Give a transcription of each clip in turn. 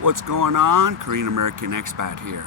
What's going on? Korean American expat here.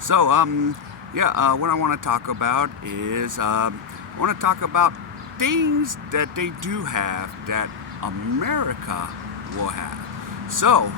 So, what I want to talk about is I want to talk about things that they do have that America will have. So,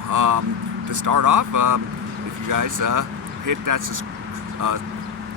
to start off, if you guys hit that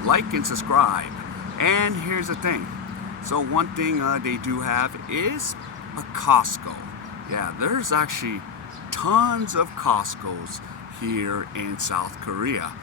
like and subscribe. And here's the thing. So, one thing they do have is a Costco. Yeah, there's actually tons of Costco's here in South Korea.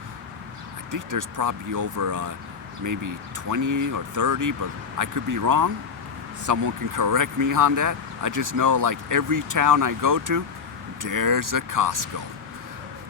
I think there's probably over maybe 20 or 30, but I could be wrong. Someone can correct me on that. I just know like every town I go to, there's a Costco.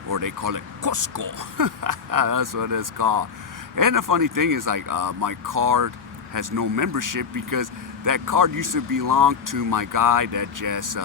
Or they call it Costco. That's what it's called. And the funny thing is like my card has no membership because that card used to belong to my guy that just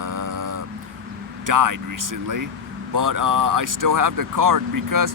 died recently, but I still have the card because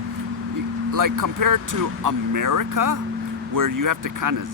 like compared to America where you have to kind of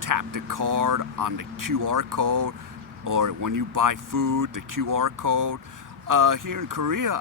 tap the card on the QR code, or when you buy food the QR code, here in Korea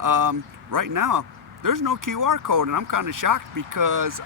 right now there's no QR code, and I'm kind of shocked because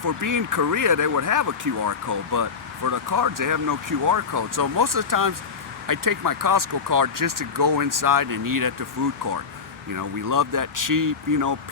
for being Korea they would have a QR code, but for the cards they have no QR code. So most of the times I take my Costco card just to go inside and eat at the food court. We love that cheap,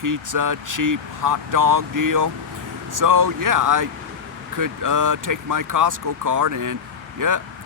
pizza, cheap hot dog deal. So yeah, I could take my Costco card and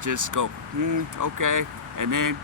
just go, okay, and then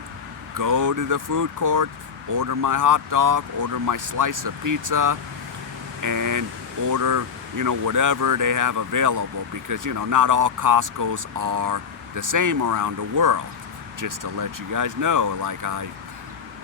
go to the food court, order my hot dog, order my slice of pizza, and order, whatever they have available, because, not all Costco's are the same around the world. Just to let you guys know,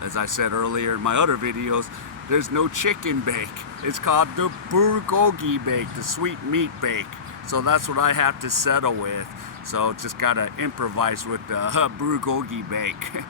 as I said earlier in my other videos, there's no chicken bake. It's called the bulgogi bake, the sweet meat bake. So that's what I have to settle with. So just gotta improvise with the bulgogi bake.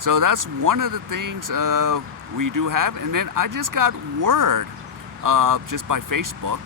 So that's one of the things we do have. And then I just got word just by Facebook.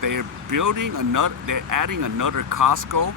They're adding another Costco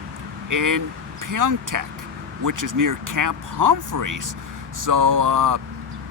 in Pyeongtaek, which is near Camp Humphreys. So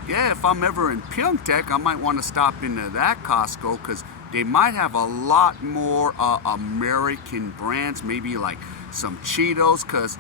if I'm ever in Pyeongtaek, I might want to stop into that Costco because they might have a lot more American brands, maybe like some Cheetos, because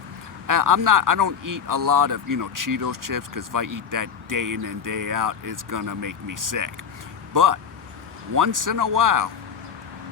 I don't eat a lot of Cheetos chips, because if I eat that day in and day out, it's gonna make me sick. But once in a while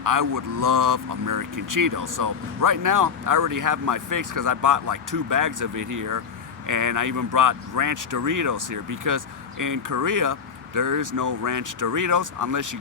I would love American Cheetos. So right now I already have my fix because I bought like 2 bags of it here, and I even brought ranch Doritos here because in Korea there is no ranch Doritos unless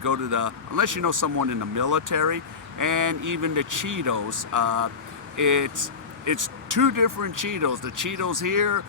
you know someone in the military. And even the Cheetos, it's 2 different Cheetos. The Cheetos here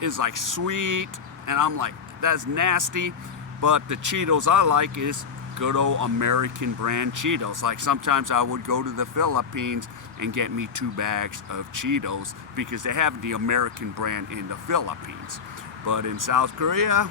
is like sweet, and I'm like, that's nasty. But the Cheetos I like is good old American brand Cheetos. Like sometimes I would go to the Philippines and get me 2 bags of Cheetos because they have the American brand in the Philippines. But in South Korea,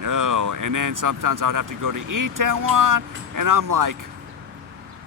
no. And then sometimes I'd have to go to Itaewon, and I'm like,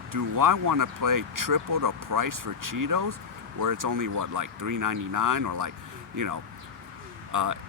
do I want to pay triple the price for Cheetos where it's only like $3.99, or like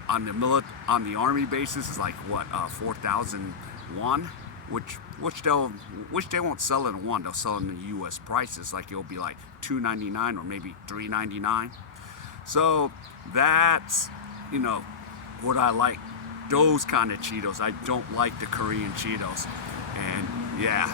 on the army basis is like 4,000 won, which they won't sell it in won. They'll sell it in the U.S. prices. Like it'll be like $2.99 or maybe $3.99. So that's what I like. Those kind of Cheetos. I don't like the Korean Cheetos. And yeah.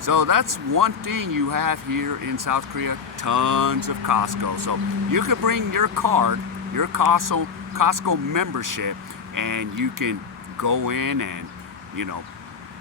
So that's one thing you have here in South Korea. Tons of Costco. So you could bring your card, your Costco membership, and you can go in and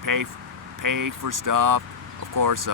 pay for stuff. Of course,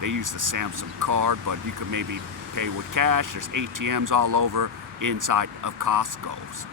they use the Samsung card, but you could maybe pay with cash. There's ATMs all over inside of Costco's.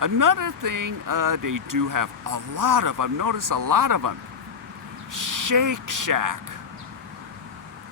Another thing they do have a lot of, I've noticed a lot of them, Shake Shack.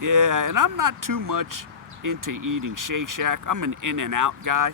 Yeah, and I'm not too much into eating Shake Shack. I'm an In-N-Out guy.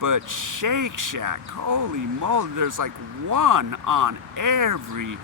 But Shake Shack, holy moly, there's like one on every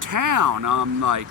town. I'm like,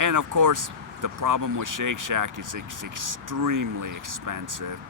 and of course, the problem with Shake Shack is it's extremely expensive.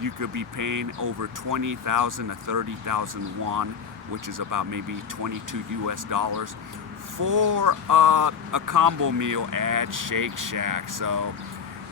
you could be paying over 20,000 to 30,000 won, which is about maybe 22 US dollars, for a combo meal at Shake Shack. So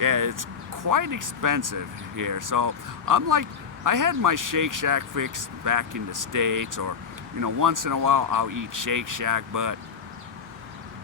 yeah, it's quite expensive here. So I'm like, I had my Shake Shack fix back in the States, or once in a while I'll eat Shake Shack, but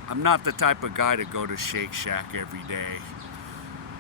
I'm not the type of guy to go to Shake Shack every day.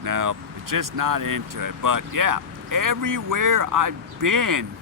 No, just not into it. But yeah, everywhere I've been,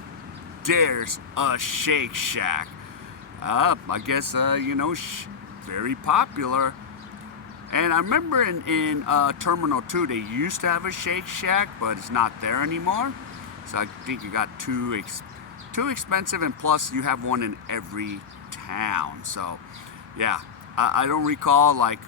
there's a Shake Shack. I guess, very popular. And I remember in Terminal 2, they used to have a Shake Shack, but it's not there anymore. So I think it got too expensive, and plus you have one in every town. So yeah, I don't recall like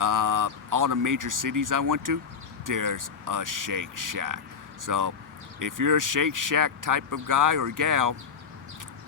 all the major cities I went to, there's a Shake Shack. So if you're a Shake Shack type of guy or gal,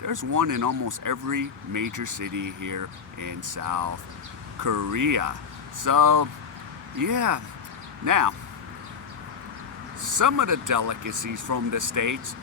there's one in almost every major city here in South Korea. So yeah, now some of the delicacies from the States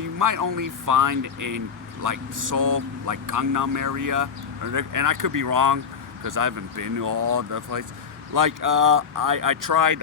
you might only find in like Seoul, like Gangnam area, and I could be wrong because I haven't been to all the places. Like I tried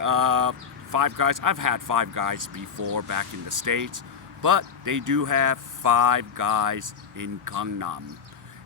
Five Guys. I've had Five Guys before back in the States, but they do have Five Guys in Gangnam.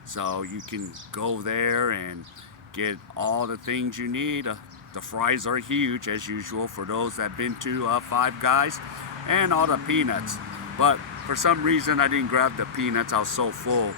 So you can go there and get all the things you need. The fries are huge as usual for those that have been to Five Guys, and all the peanuts. But for some reason I didn't grab the peanuts. I was so full.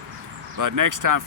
But next time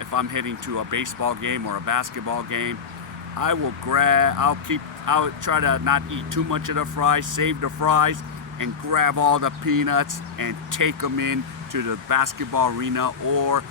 if I'm heading to a baseball game or a basketball game, I'll try to not eat too much of the fries, save the fries, and grab all the peanuts and take them in to the basketball arena or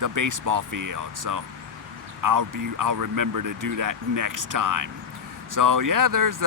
the baseball field. So I'll remember to do that next time. So yeah, there's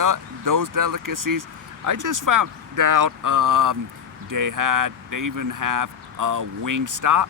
those delicacies. I just found out they even have a Wingstop.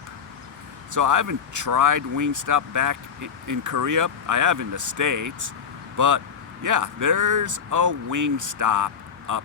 So I haven't tried Wingstop back in Korea. I have in the States, but yeah, there's a Wingstop up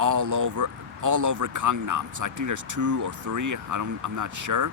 all over Gangnam. So I think there's 2 or 3. I'm not sure,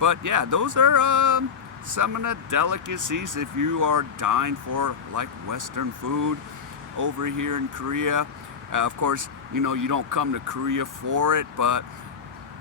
but yeah, those are some of the delicacies if you are dying for like Western food over here in Korea. Of course, you don't come to Korea for it, but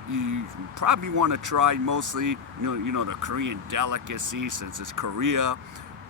you probably want to try mostly, the Korean delicacy since it's Korea.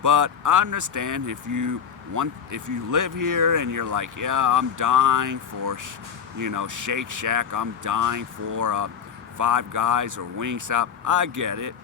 But I understand if you live here and you're like, yeah, I'm dying for, Shake Shack, I'm dying for Five Guys or Wingstop. I get it.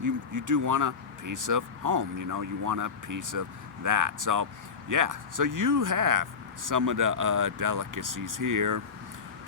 You do want a piece of home, you want a piece of that. So yeah, so you have some of the delicacies here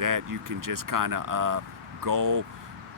that you can just kind of go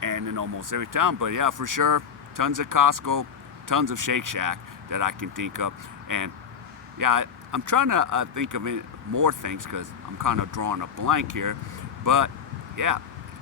and in almost every town. But yeah, for sure, tons of Costco, tons of Shake Shack that I can think of. And yeah, I'm trying to think of more things because I'm kind of drawing a blank here. But yeah,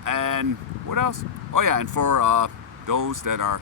and what else? Oh yeah, and for those that are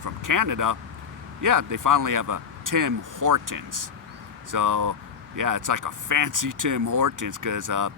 from Canada, yeah, they finally have a Tim Hortons. So yeah, it's like a fancy Tim Hortons because a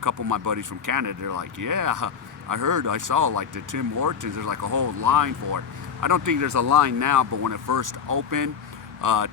couple of my buddies from Canada, they're like, yeah, I saw like the Tim Hortons, there's like a whole line for it. I don't think there's a line now, but when it first opened,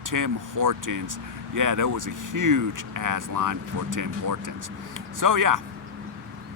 Tim Hortons, yeah, there was a huge ass line for Tim Hortons. So yeah,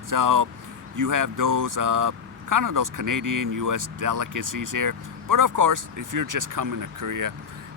so you have those kind of those Canadian US delicacies here. But of course, if you're just coming to Korea,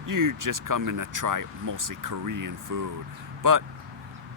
you just coming to try mostly Korean food. But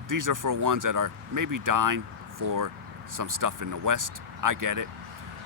these are for ones that are maybe dying for some stuff in the West. I get it.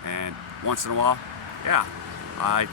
And once in a while, yeah, I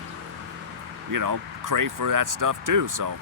crave for that stuff too. So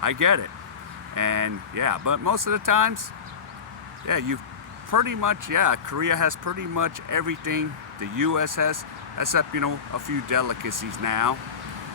I get it. And yeah, but most of the times, yeah, you pretty much, yeah, Korea has pretty much everything the US has, except, a few delicacies now.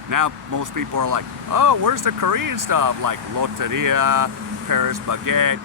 Now most people are like, oh, where's the Korean stuff? Like loteria, Paris baguette,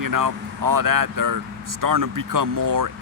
all that. They're starting to become more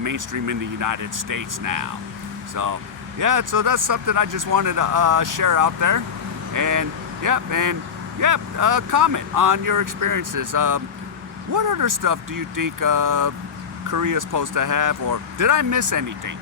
mainstream in the United States now. So yeah, so that's something I just wanted to share out there. And comment on your experiences. What other stuff do you think Korea is supposed to have, or did I miss anything?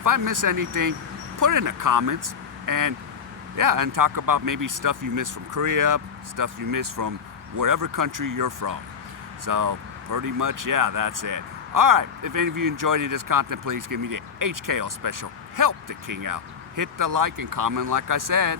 If I miss anything, put it in the comments, and yeah, and talk about maybe stuff you missed from Korea, stuff you missed from wherever country you're from. So pretty much, yeah, that's it. All right, if any of you enjoyed this content, please give me the HKO special. Help the king out. Hit the like and comment like I said.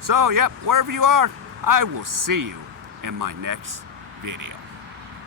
So, yep, wherever you are, I will see you in my next video.